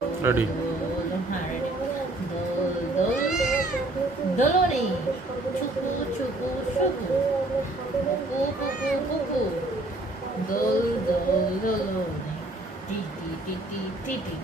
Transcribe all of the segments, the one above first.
Ready. হ্যাঁ ready. দোল দোল দোলনি, ছুকু ছুকু ছুকু, পুকু পুকু পুকু, দোল দোল দোলনি, টি টি টি টি টি টি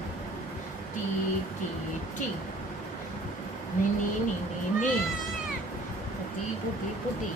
টি টি টি, নি নি নি নি নি, পুটি পুটি পুটি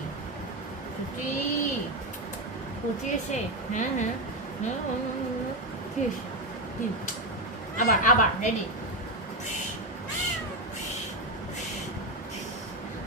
পুটি পুটি এসে হ্যাঁ হ্যাঁ হ্যাঁ শেষ। আবার আবার রেডি।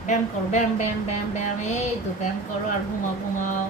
ব্যায়াম করো, ব্যায়াম ব্যায়াম ব্যায়াম ব্যায়াম, এই তো ব্যায়াম করো আর ঘুমাও ঘুমাও,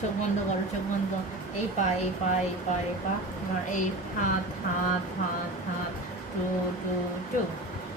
চোখ বন্ধ করো, চোখ বন্ধ। এই পা এই পা এই পা এই পা, আমার এই হাত হাত হাত হাত, two two two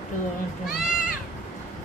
two two.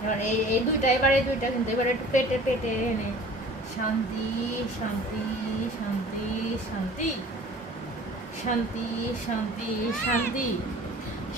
এবার এই এই দুইটা, এবার এই দুইটা কিন্তু এবার একটু পেটে পেটে এনে শান্তি শান্তি শান্তি শান্তি শান্তি শান্তি শান্তি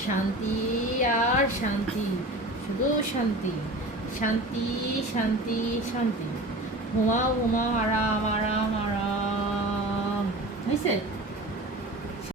শান্তি আর শান্তি, শুধু শান্তি শান্তি শান্তি শান্তি, ঘুমাও ঘুমাও, আরাম আরাম আরাম, হয়েছে?